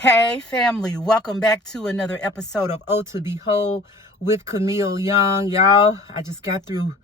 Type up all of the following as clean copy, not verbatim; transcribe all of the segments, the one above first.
Hey family, welcome back to another episode of ohtobewhole with Camille Young. Y'all, I just got through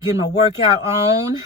getting my workout on,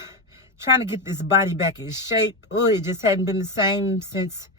trying to get this body back in shape. Oh, it just hadn't been the same since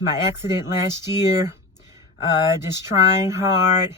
my accident last year. Just trying hard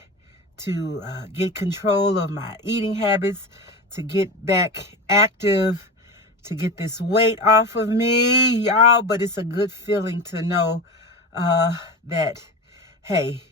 to get control of my eating habits, to get back active, to get this weight off of me, y'all. But it's a good feeling to know that, hey,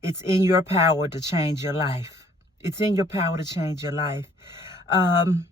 it's in your power to change your life. It's in your power to change your life. And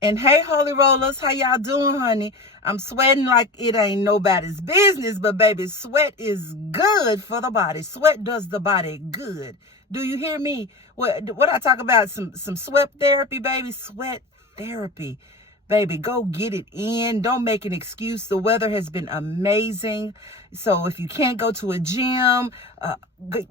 hey, Holy Rollers, how y'all doing, honey? I'm sweating like it ain't nobody's business, but baby, sweat is good for the body. Sweat does the body good. Do you hear me? What I talk about? Some sweat therapy, baby. Sweat therapy. Baby, go get it in. Don't make an excuse. The weather has been amazing. So if you can't go to a gym,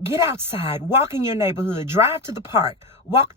get outside, walk in your neighborhood, drive to the park, walk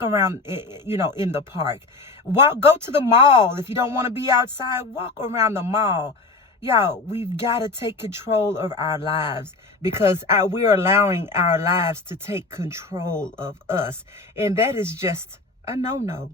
around, in the park. Go to the mall. If you don't want to be outside, walk around the mall. Y'all, we've got to take control of our lives because we're allowing our lives to take control of us. And that is just a no-no.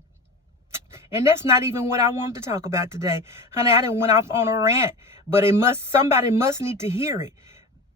And that's not even what I wanted to talk about today. Honey, I didn't went off on a rant, but somebody must need to hear it.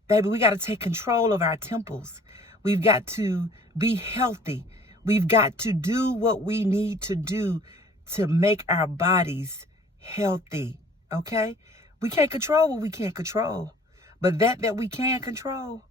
Baby, we got to take control of our temples. We've got to be healthy. We've got to do what we need to do to make our bodies healthy, okay? We can't control what we can't control, but that we can control,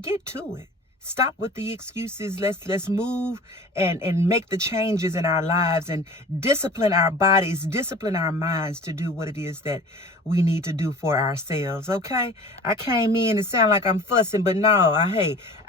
get to it. Stop with the excuses. Let's move and make the changes in our lives and discipline our bodies, discipline our minds to do what it is that we need to do for ourselves. Okay. I came in and sound like I'm fussing, but no, I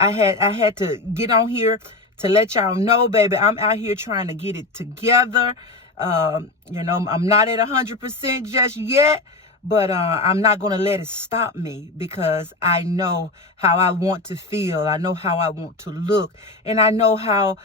had to get on here to let y'all know, baby, I'm out here trying to get it together. I'm not at 100% just yet. But I'm not going to let it stop me because I know how I want to feel. I know how I want to look. And I know how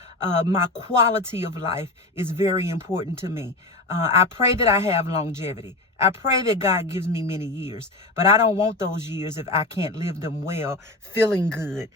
my quality of life is very important to me. I pray that I have longevity. I pray that God gives me many years. But I don't want those years if I can't live them well, feeling good,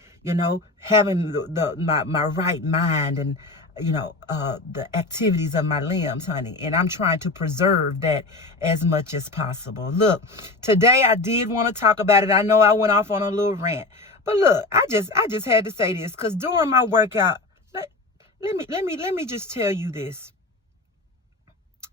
having my right mind and the activities of my limbs, honey. And I'm trying to preserve that as much as possible. Look, today I did want to talk about it. I know I went off on a little rant, but look, I just had to say this because during my workout, let me just tell you this.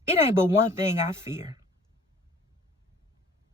It ain't but one thing I fear.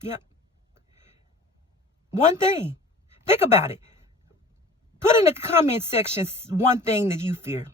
Yep. One thing. Think about it. Put in the comment section one thing that you fear.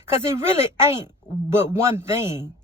Because it really ain't but one thing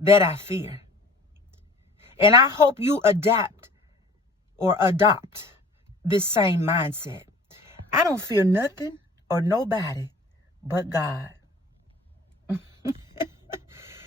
that I fear. And I hope you adapt or adopt this same mindset. I don't fear nothing or nobody but God.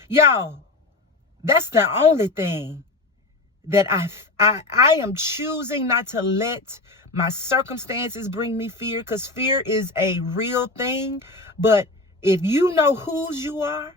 Y'all, that's the only thing that I am choosing not to let my circumstances bring me fear, because fear is a real thing. But if you know whose you are,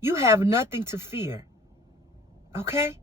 you have nothing to fear. Okay?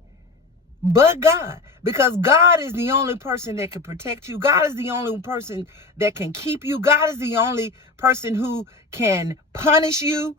But God, because God is the only person that can protect you. God is the only person that can keep you. God is the only person who can punish you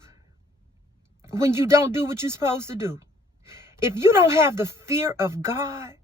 when you don't do what you're supposed to do. If you don't have the fear of God,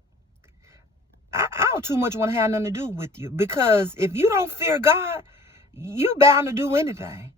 I don't too much want to have nothing to do with you, because if you don't fear God, you bound to do anything.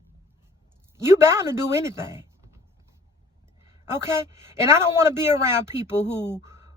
You bound to do anything. Okay? And I don't want to be around people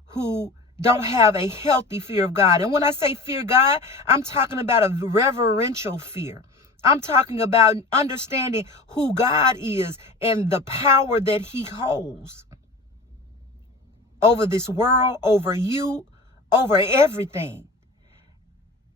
who don't have a healthy fear of God. And when I say fear God, I'm talking about a reverential fear. I'm talking about understanding who God is and the power that he holds over this world, over you, over everything.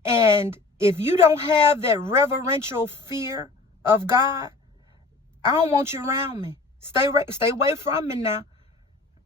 And if you don't have that reverential fear of God, I don't want you around me. Stay away from me now.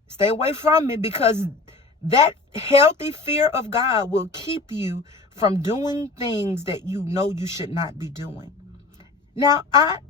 Stay away from me, because that healthy fear of God will keep you from doing things that you know you should not be doing. Now,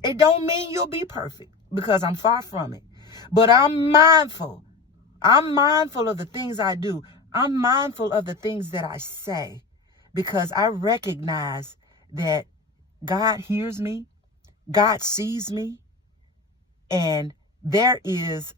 it don't mean you'll be perfect, because I'm far from it. But I'm mindful I'm mindful of the things I do. I'm mindful of the things that I say, because I recognize that God hears me, God sees me, and there is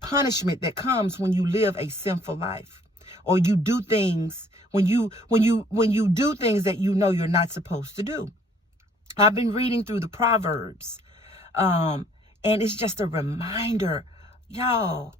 punishment that comes when you live a sinful life, or you do things when you do things that you know you're not supposed to do. I've been reading through the Proverbs, and it's just a reminder, y'all.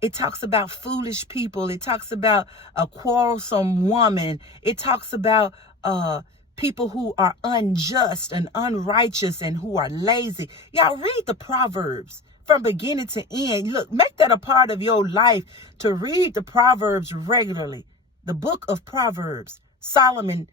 It talks about foolish people. It talks about a quarrelsome woman. It talks about people who are unjust and unrighteous and who are lazy. Y'all read the Proverbs from beginning to end. Look, make that a part of your life, to read the Proverbs regularly. The book of Proverbs, Solomon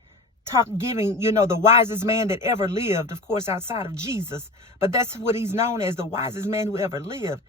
giving, the wisest man that ever lived, of course, outside of Jesus. But that's what he's known as, the wisest man who ever lived.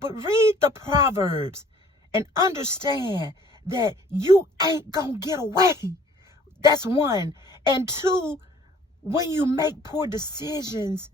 But read the Proverbs and understand that you ain't gonna get away. That's one. And two, when you make poor decisions,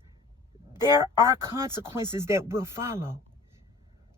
there are consequences that will follow.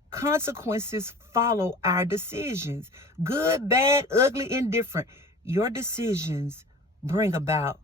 Consequences follow our decisions. Good, bad, ugly, indifferent. Your decisions bring about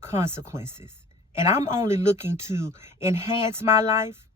consequences. And I'm only looking to enhance my life.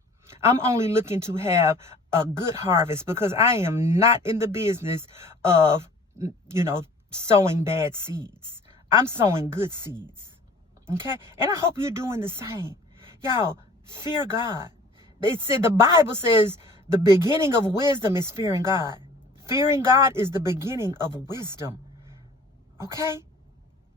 I'm only looking to have a good harvest, because I am not in the business of, sowing bad seeds. I'm sowing good seeds. Okay? And I hope you're doing the same. Y'all, fear God. The Bible says the beginning of wisdom is fearing God. Fearing God is the beginning of wisdom. Okay?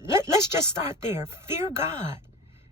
Let's just start there. Fear God,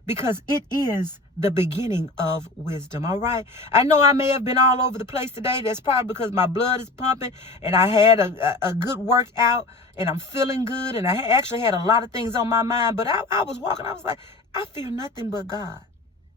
because it is the beginning of wisdom. All right. I know I may have been all over the place today. That's probably because my blood is pumping and I had a good workout and I'm feeling good. And I actually had a lot of things on my mind, but I was walking. I was like, I fear nothing but God.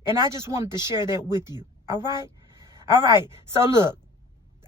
And I just wanted to share that with you. All right. All right. So look,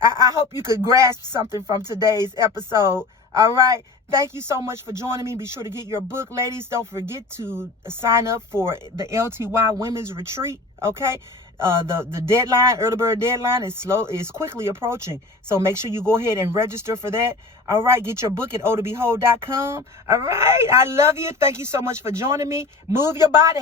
I hope you could grasp something from today's episode. All right. Thank you so much for joining me. Be sure to get your book, ladies. Don't forget to sign up for the LTY Women's Retreat. Okay. The deadline, early bird deadline is quickly approaching. So make sure you go ahead and register for that. All right. Get your book at ohtobewhole.com. All right. I love you. Thank you so much for joining me. Move your body.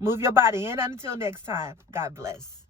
Move your body in. Until next time. God bless.